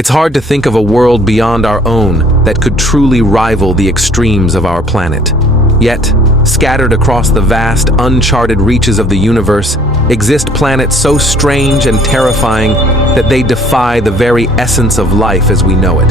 It's hard to think of a world beyond our own that could truly rival the extremes of our planet. Yet, scattered across the vast, uncharted reaches of the universe, exist planets so strange and terrifying that they defy the very essence of life as we know it.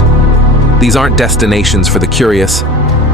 These aren't destinations for the curious.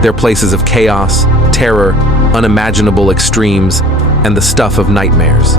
They're places of chaos, terror, unimaginable extremes, and the stuff of nightmares.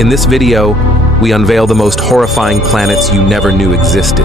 In this video, we unveil the most horrifying planets you never knew existed,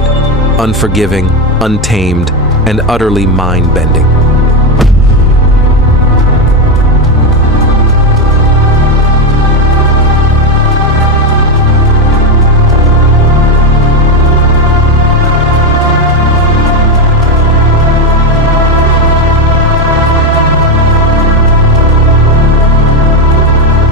unforgiving, untamed, and utterly mind-bending.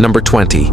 Number 20,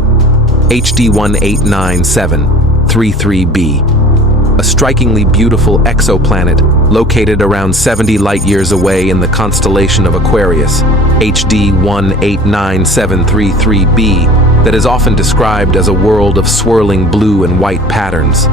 HD 189733b, a strikingly beautiful exoplanet located around 70 light-years away in the constellation of Aquarius, HD 189733b, that is often described as a world of swirling blue and white patterns.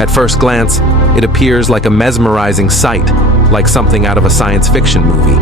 At first glance, it appears like a mesmerizing sight, like something out of a science fiction movie.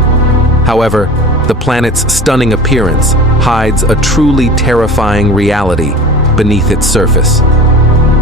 However, the planet's stunning appearance hides a truly terrifying reality beneath its surface.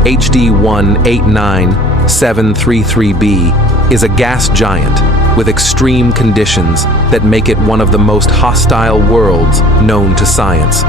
HD 189733b is a gas giant with extreme conditions that make it one of the most hostile worlds known to science.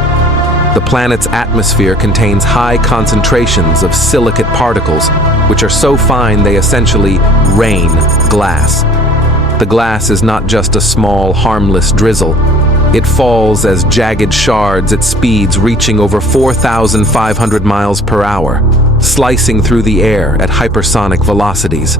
The planet's atmosphere contains high concentrations of silicate particles, which are so fine they essentially rain glass. The glass is not just a small, harmless drizzle. It falls as jagged shards at speeds reaching over 4,500 miles per hour, slicing through the air at hypersonic velocities.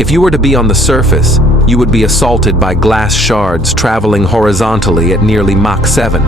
If you were to be on the surface, you would be assaulted by glass shards traveling horizontally at nearly Mach 7,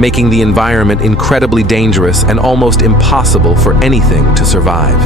making the environment incredibly dangerous and almost impossible for anything to survive.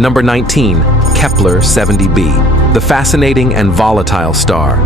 Number 19, Kepler 70b. The fascinating and volatile star.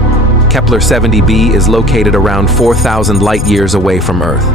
Kepler 70b is located around 4,000 light-years away from Earth.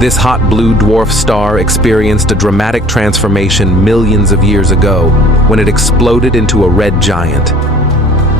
This hot blue dwarf star experienced a dramatic transformation millions of years ago when it exploded into a red giant.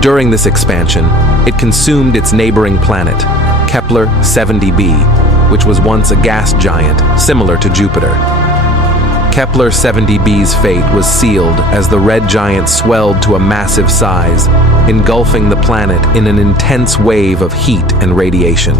During this expansion, it consumed its neighboring planet, Kepler 70b, which was once a gas giant similar to Jupiter. Kepler 70b's fate was sealed as the red giant swelled to a massive size, engulfing the planet in an intense wave of heat and radiation.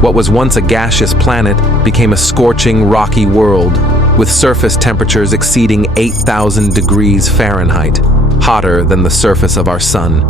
What was once a gaseous planet became a scorching, rocky world, with surface temperatures exceeding 8,000 degrees Fahrenheit, hotter than the surface of our sun.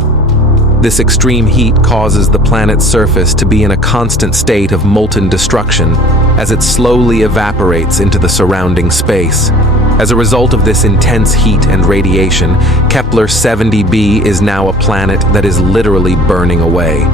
This extreme heat causes the planet's surface to be in a constant state of molten destruction as it slowly evaporates into the surrounding space. As a result of this intense heat and radiation, Kepler 70b is now a planet that is literally burning away.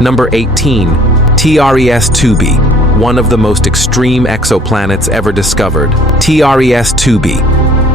Number 18, TRES-2b, one of the most extreme exoplanets ever discovered. TRES-2b,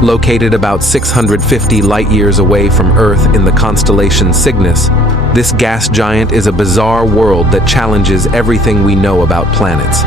located about 650 light-years away from Earth in the constellation Cygnus, this gas giant is a bizarre world that challenges everything we know about planets.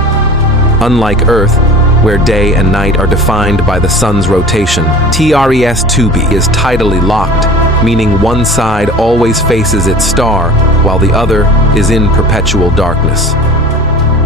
Unlike Earth, where day and night are defined by the sun's rotation, TRES-2b is tidally locked, meaning one side always faces its star while the other is in perpetual darkness.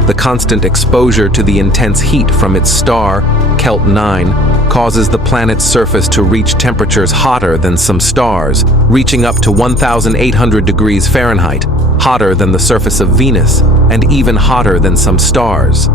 The constant exposure to the intense heat from its star, Kelt 9, causes the planet's surface to reach temperatures hotter than some stars, reaching up to 1,800 degrees Fahrenheit, hotter than the surface of Venus, and even hotter than some stars.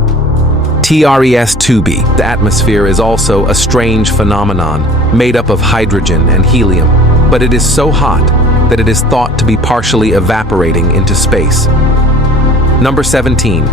TRES-2b, the atmosphere is also a strange phenomenon made up of hydrogen and helium, but it is so hot that it is thought to be partially evaporating into space. Number 17,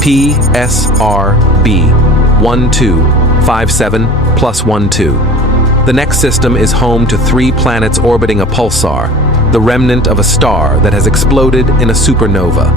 PSR B1257+12. The next system is home to 3 planets orbiting a pulsar, the remnant of a star that has exploded in a supernova.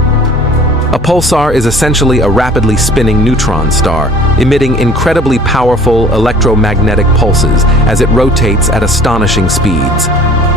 A pulsar is essentially a rapidly spinning neutron star, emitting incredibly powerful electromagnetic pulses as it rotates at astonishing speeds,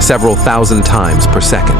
several thousand times per second.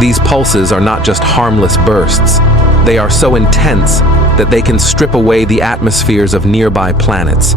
These pulses are not just harmless bursts. They are so intense that they can strip away the atmospheres of nearby planets,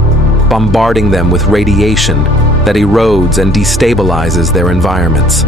bombarding them with radiation that erodes and destabilizes their environments.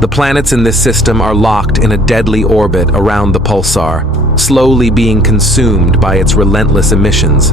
The planets in this system are locked in a deadly orbit around the Pulsar, slowly being consumed by its relentless emissions.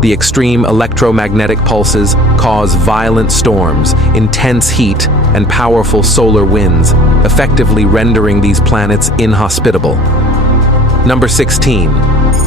The extreme electromagnetic pulses cause violent storms, intense heat, and powerful solar winds, effectively rendering these planets inhospitable. Number 16.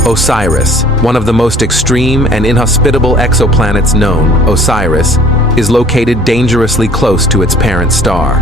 Osiris, one of the most extreme and inhospitable exoplanets known. Osiris is located dangerously close to its parent star.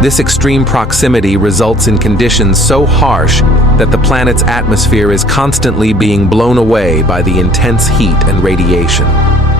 This extreme proximity results in conditions so harsh that the planet's atmosphere is constantly being blown away by the intense heat and radiation.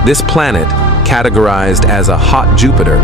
This planet, categorized as a hot Jupiter,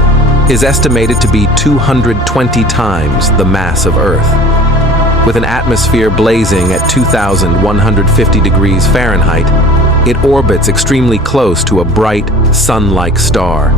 is estimated to be 220 times the mass of Earth. With an atmosphere blazing at 2,150 degrees Fahrenheit, it orbits extremely close to a bright, sun-like star.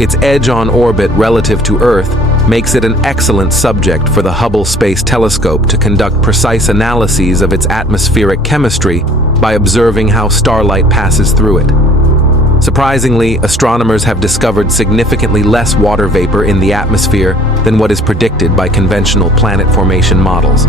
Its edge on orbit relative to Earth makes it an excellent subject for the Hubble Space Telescope to conduct precise analyses of its atmospheric chemistry by observing how starlight passes through it. Surprisingly, astronomers have discovered significantly less water vapor in the atmosphere than what is predicted by conventional planet formation models.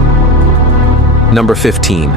Number 15.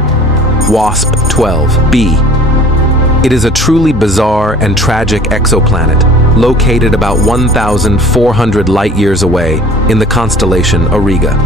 WASP-12b. It is a truly bizarre and tragic exoplanet located about 1,400 light-years away in the constellation Auriga.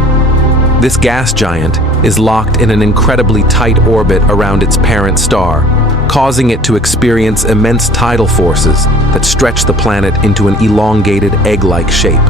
This gas giant is locked in an incredibly tight orbit around its parent star, causing it to experience immense tidal forces that stretch the planet into an elongated egg-like shape.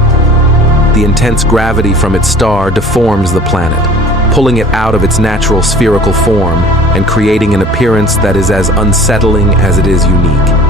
The intense gravity from its star deforms the planet, pulling it out of its natural spherical form and creating an appearance that is as unsettling as it is unique.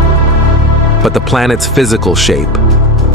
But the planet's physical shape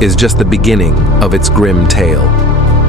is just the beginning of its grim tale.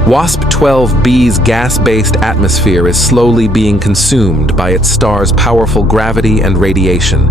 WASP-12b's gas-based atmosphere is slowly being consumed by its star's powerful gravity and radiation.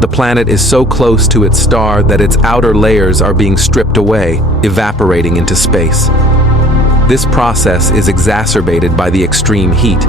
The planet is so close to its star that its outer layers are being stripped away, evaporating into space. This process is exacerbated by the extreme heat.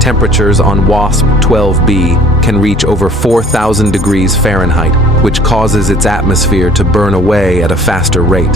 Temperatures on WASP-12b can reach over 4,000 degrees Fahrenheit, which causes its atmosphere to burn away at a faster rate.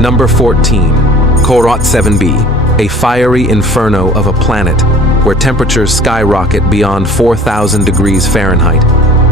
Number 14. Horrifying, a fiery inferno of a planet where temperatures skyrocket beyond 4,000 degrees Fahrenheit,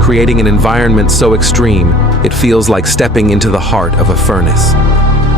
creating an environment so extreme it feels like stepping into the heart of a furnace.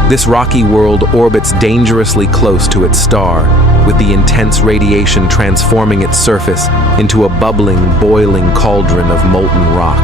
This rocky world orbits dangerously close to its star, with the intense radiation transforming its surface into a bubbling, boiling cauldron of molten rock.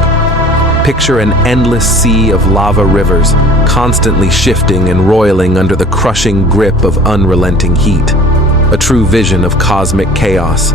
Picture an endless sea of lava rivers, constantly shifting and roiling under the crushing grip of unrelenting heat. A true vision of cosmic chaos.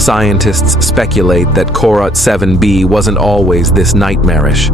Scientists speculate that Horrifying wasn't always this nightmarish.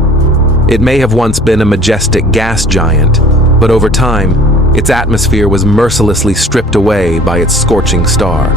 It may have once been a majestic gas giant, but over time, its atmosphere was mercilessly stripped away by its scorching star.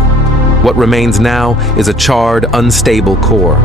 What remains now is a charred, unstable core,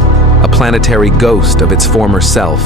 a planetary ghost of its former self.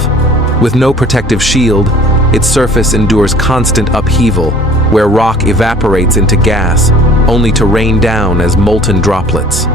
With no protective shield, its surface endures constant upheaval, where rock evaporates into gas, only to rain down as molten droplets.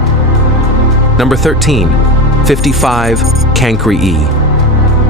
Number 13. 55 Cancri E.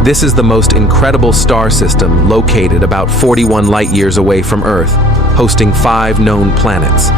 This is the most incredible star system located about 41 light-years away from Earth, hosting 5 known planets.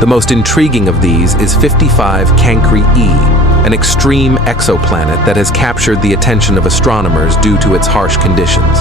The most intriguing of these is 55 Cancri E, an extreme exoplanet that has captured the attention of astronomers due to its harsh conditions.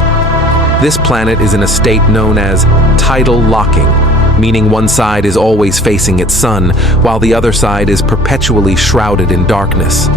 This planet is in a state known as tidal locking, meaning one side is always facing its sun, while the other side is perpetually shrouded in darkness.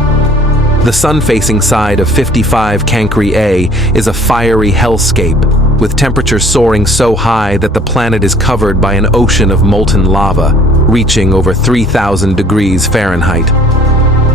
The sun-facing side of 55 Cancri A is a fiery hellscape, with temperatures soaring so high that the planet is covered by an ocean of molten lava, reaching over 3,000 degrees Fahrenheit.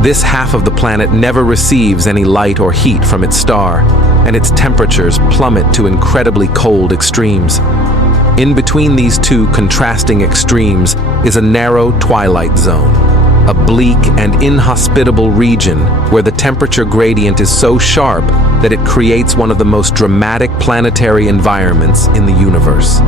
This half of the planet never receives any light or heat from its star, and its temperatures plummet to incredibly cold extremes. In between these two contrasting extremes is a narrow twilight zone, a bleak and inhospitable region where the temperature gradient is so sharp that it creates one of the most dramatic planetary environments in the universe.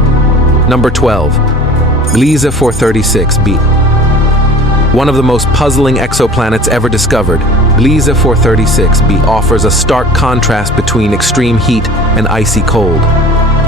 Number 12. Gliese 436b. One of the most puzzling exoplanets ever discovered, Gliese 436b offers a stark contrast between extreme heat and icy cold.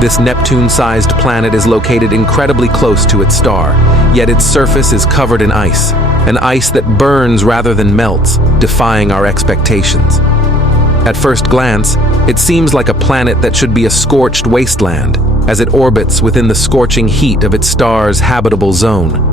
This Neptune-sized planet is located incredibly close to its star, yet its surface is covered in ice, an ice that burns rather than melts, defying our expectations. At first glance, it seems like a planet that should be a scorched wasteland, as it orbits within the scorching heat of its star's habitable zone.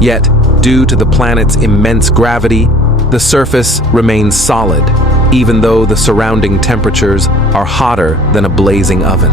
Yet, due to the planet's immense gravity, the surface remains solid, even though the surrounding temperatures are hotter than a blazing oven.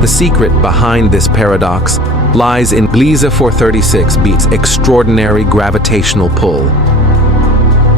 The secret behind this paradox lies in Gliese 436b's extraordinary gravitational pull.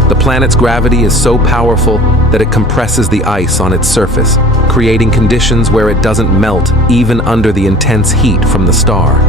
The planet's gravity is so powerful that it compresses the ice on its surface, creating conditions where it doesn't melt even under the intense heat from the star.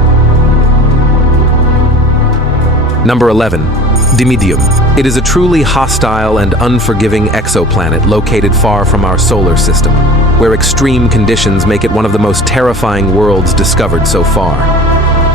Number 11. Dimidium. It is a truly hostile and unforgiving exoplanet located far from our solar system, where extreme conditions make it one of the most terrifying worlds discovered so far.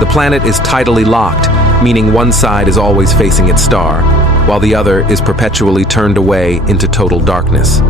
The planet is tidally locked, meaning one side is always facing its star, while the other is perpetually turned away into total darkness.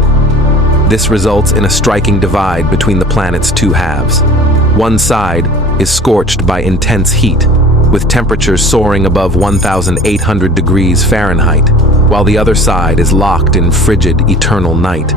This results in a striking divide between the planet's two halves. One side is scorched by intense heat, with temperatures soaring above 1,800 degrees Fahrenheit, while the other side is locked in frigid, eternal night.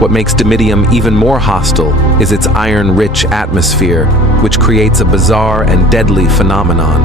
What makes Dimidium even more hostile is its iron-rich atmosphere, which creates a bizarre and deadly phenomenon: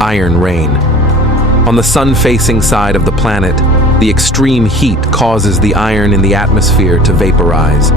iron rain. On the sun-facing side of the planet, the extreme heat causes the iron in the atmosphere to vaporize,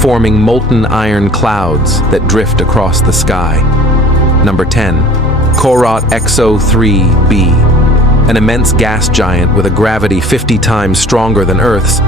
forming molten iron clouds that drift across the sky. Number 10. Exo-3b. An immense gas giant with a gravity 50 times stronger than Earth's,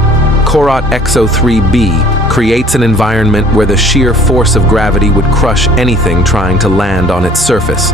Exo-3b creates an environment where the sheer force of gravity would crush anything trying to land on its surface.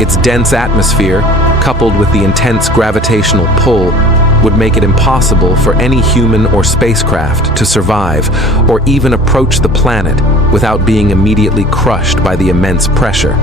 Its dense atmosphere, coupled with the intense gravitational pull, would make it impossible for any human or spacecraft to survive or even approach the planet without being immediately crushed by the immense pressure.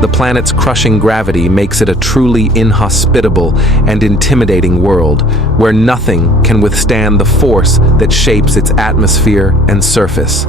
The planet's crushing gravity makes it a truly inhospitable and intimidating world, where nothing can withstand the force that shapes its atmosphere and surface.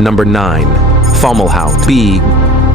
Number 9. Fomalhaut b.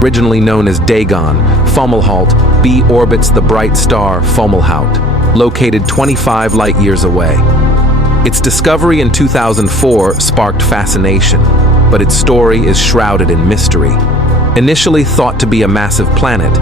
Originally known as Dagon, Fomalhaut b orbits the bright star Fomalhaut, located 25 light-years away. Its discovery in 2004 sparked fascination, but its story is shrouded in mystery. Initially thought to be a massive planet,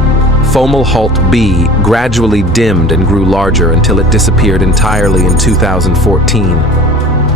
Fomalhaut b gradually dimmed and grew larger until it disappeared entirely in 2014.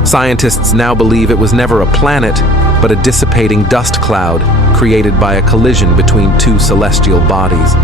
Scientists now believe it was never a planet, but a dissipating dust cloud created by a collision between two celestial bodies.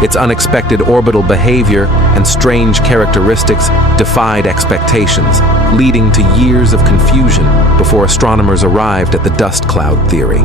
Its unexpected orbital behavior and strange characteristics defied expectations, leading to years of confusion before astronomers arrived at the dust cloud theory.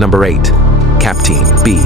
Number 8. Kapteyn b.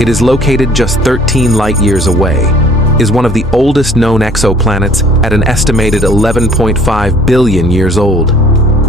It is located just 13 light-years away, is one of the oldest known exoplanets at an estimated 11.5 billion years old.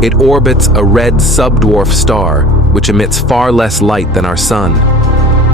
It orbits a red subdwarf star, which emits far less light than our sun.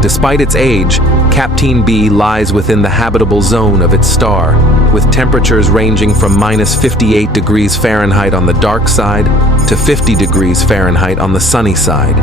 Despite its age, Kapteyn b lies within the habitable zone of its star, with temperatures ranging from -58 degrees Fahrenheit on the dark side to 50 degrees Fahrenheit on the sunny side.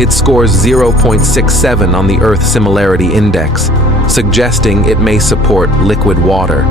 It scores 0.67 on the Earth Similarity Index, suggesting it may support liquid water.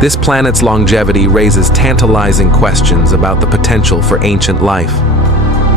This planet's longevity raises tantalizing questions about the potential for ancient life.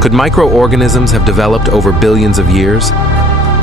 Could microorganisms have developed over billions of years?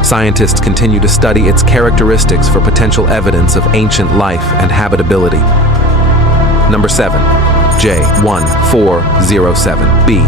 Scientists continue to study its characteristics for potential evidence of ancient life and habitability. Number 7. J1407b.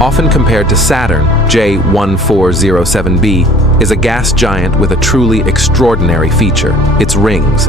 Often compared to Saturn, J1407b is a gas giant with a truly extraordinary feature: its rings.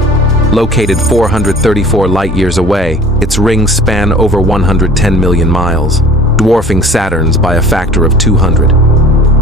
Located 434 light-years away, its rings span over 110 million miles, dwarfing Saturn's by a factor of 200.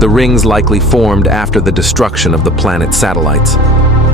The rings likely formed after the destruction of the planet's satellites.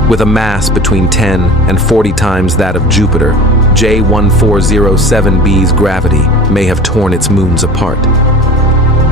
With a mass between 10 and 40 times that of Jupiter, J1407b's gravity may have torn its moons apart.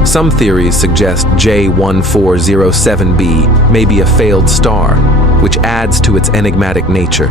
Some theories suggest J1407b may be a failed star, which adds to its enigmatic nature.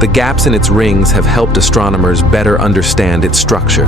The gaps in its rings have helped astronomers better understand its structure.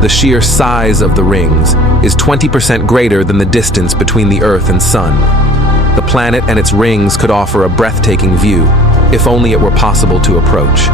The sheer size of the rings is 20% greater than the distance between the Earth and Sun. The planet and its rings could offer a breathtaking view, if only it were possible to approach.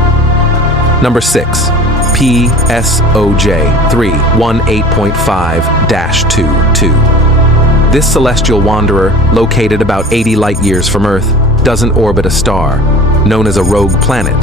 Number 6. PSO J318.5-22. This celestial wanderer, located about 80 light-years from Earth, doesn't orbit a star, known as a rogue planet.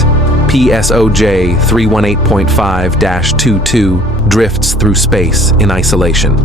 PSO J318.5-22 drifts through space in isolation.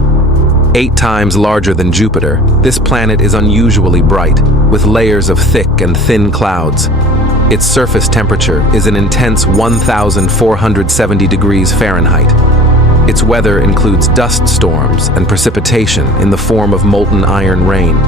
8 times larger than Jupiter, this planet is unusually bright, with layers of thick and thin clouds. Its surface temperature is an intense 1,470 degrees Fahrenheit. Its weather includes dust storms and precipitation in the form of molten iron rain.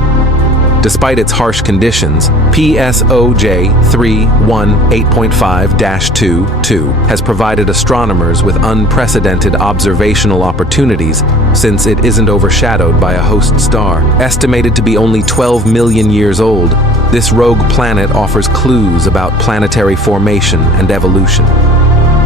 Despite its harsh conditions, PSO J318.5-22 has provided astronomers with unprecedented observational opportunities since it isn't overshadowed by a host star. Estimated to be only 12 million years old, this rogue planet offers clues about planetary formation and evolution.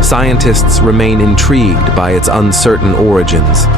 Scientists remain intrigued by its uncertain origins.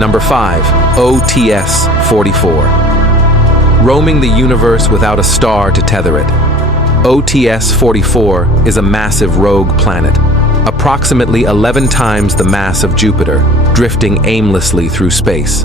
Number 5. OTS-44. Roaming the universe without a star to tether it. OTS-44 is a massive rogue planet, approximately 11 times the mass of Jupiter, drifting aimlessly through space.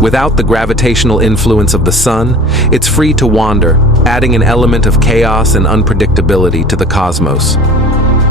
Without the gravitational influence of the Sun, it's free to wander, adding an element of chaos and unpredictability to the cosmos.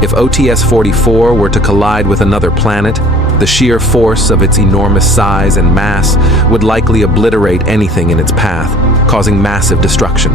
If OTS-44 were to collide with another planet, the sheer force of its enormous size and mass would likely obliterate anything in its path, causing massive destruction.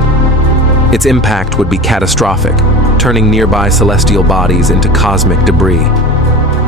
Its impact would be catastrophic, turning nearby celestial bodies into cosmic debris.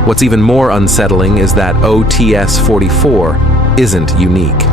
What's even more unsettling is that OTS-44 isn't unique.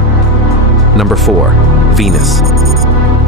Number 4. Venus.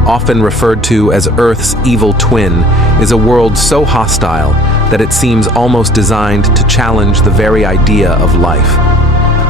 Often referred to as Earth's evil twin, is a world so hostile that it seems almost designed to challenge the very idea of life.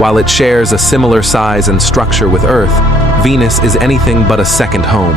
While it shares a similar size and structure with Earth, Venus is anything but a second home.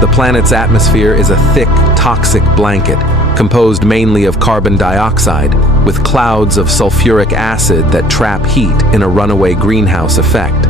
The planet's atmosphere is a thick, toxic blanket, composed mainly of carbon dioxide, with clouds of sulfuric acid that trap heat in a runaway greenhouse effect.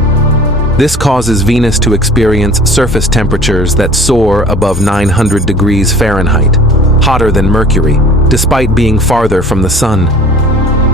This causes Venus to experience surface temperatures that soar above 900 degrees Fahrenheit, hotter than Mercury, despite being farther from the Sun.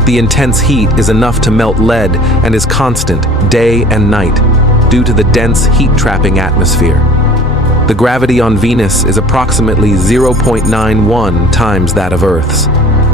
The intense heat is enough to melt lead and is constant day and night due to the dense heat-trapping atmosphere. The gravity on Venus is approximately 0.91 times that of Earth's.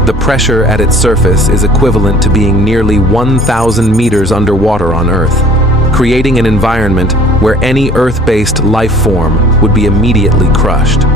The pressure at its surface is equivalent to being nearly 1,000 meters underwater on Earth, creating an environment where any Earth-based life form would be immediately crushed.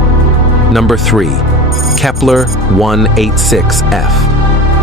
Number 3. Kepler 186f.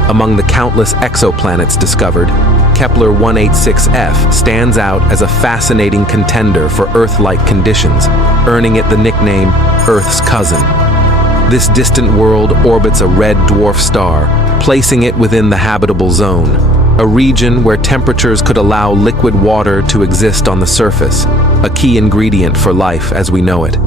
Among the countless exoplanets discovered, Kepler 186f stands out as a fascinating contender for Earth-like conditions, earning it the nickname Earth's cousin. This distant world orbits a red dwarf star, placing it within the habitable zone, a region where temperatures could allow liquid water to exist on the surface, a key ingredient for life as we know it.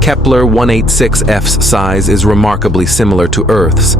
Kepler 186f's size is remarkably similar to Earth's,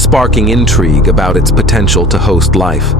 sparking intrigue about its potential to host life.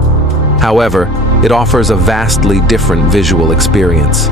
However, it offers a vastly different visual experience.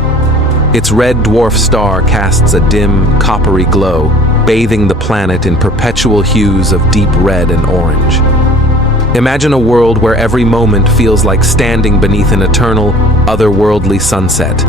Its red dwarf star casts a dim, coppery glow, bathing the planet in perpetual hues of deep red and orange. Imagine a world where every moment feels like standing beneath an eternal, otherworldly sunset,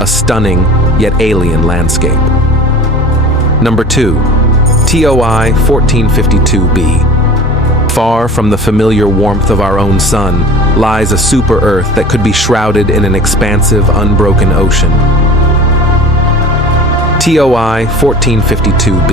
a stunning yet alien landscape. Number 2. TOI 1452b. Far from the familiar warmth of our own sun lies a super-Earth that could be shrouded in an expansive, unbroken ocean. TOI 1452b,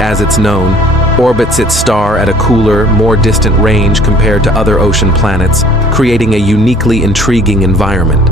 as it's known, orbits its star at a cooler, more distant range compared to other ocean planets, creating a uniquely intriguing environment.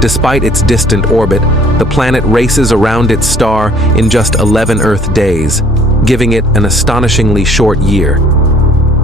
Despite its distant orbit, the planet races around its star in just 11 Earth days, giving it an astonishingly short year.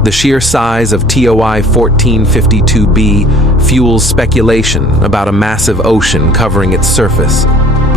The sheer size of TOI 1452b fuels speculation about a massive ocean covering its surface,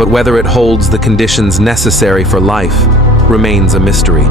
but whether it holds the conditions necessary for life remains a mystery.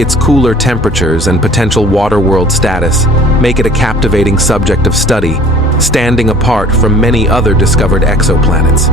Its cooler temperatures and potential water world status make it a captivating subject of study, standing apart from many other discovered exoplanets.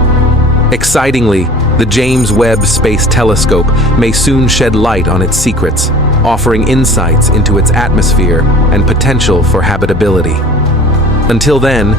Excitingly, the James Webb Space Telescope may soon shed light on its secrets, offering insights into its atmosphere and potential for habitability. Until then,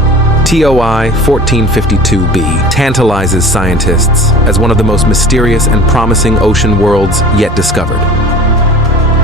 TOI 1452b tantalizes scientists as one of the most mysterious and promising ocean worlds yet discovered.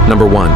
Number 1.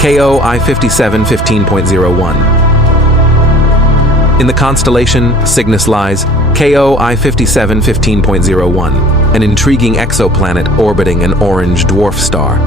KOI 5715.01. In the constellation Cygnus lies KOI 5715.01, an intriguing exoplanet orbiting an orange dwarf star.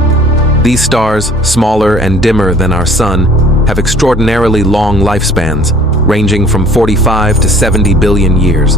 These stars, smaller and dimmer than our Sun, have extraordinarily long lifespans, ranging from 45 to 70 billion years.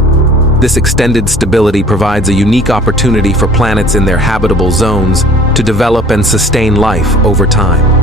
This extended stability provides a unique opportunity for planets in their habitable zones to develop and sustain life over time.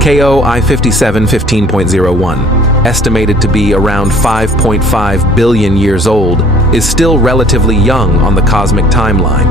KOI 5715.01, estimated to be around 5.5 billion years old, is still relatively young on the cosmic timeline.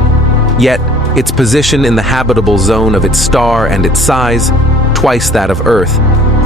Yet, its position in the habitable zone of its star and its size, twice that of Earth,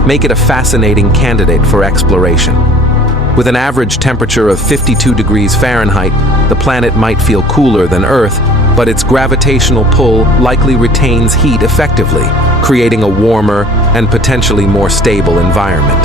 make it a fascinating candidate for exploration. With an average temperature of 52 degrees Fahrenheit, the planet might feel cooler than Earth, but its gravitational pull likely retains heat effectively, creating a warmer and potentially more stable environment.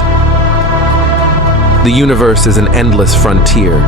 The universe is an endless frontier,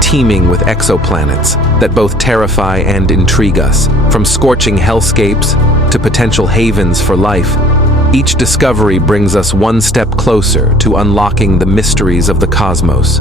teeming with exoplanets that both terrify and intrigue us. From scorching hellscapes to potential havens for life, each discovery brings us one step closer to unlocking the mysteries of the cosmos.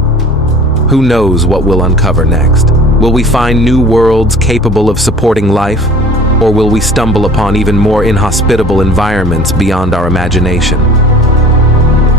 Who knows what we'll uncover next? Will we find new worlds capable of supporting life? Or will we stumble upon even more inhospitable environments beyond our imagination?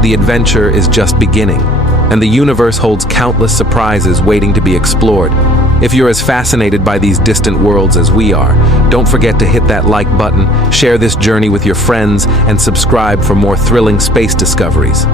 The adventure is just beginning, and the universe holds countless surprises waiting to be explored. If you're as fascinated by these distant worlds as we are, don't forget to hit that like button, share this journey with your friends, and subscribe for more thrilling space discoveries.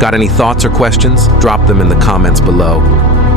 Got any thoughts or questions? Drop them in the comments below.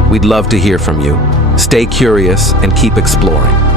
We'd love to hear from you. Stay curious and keep exploring.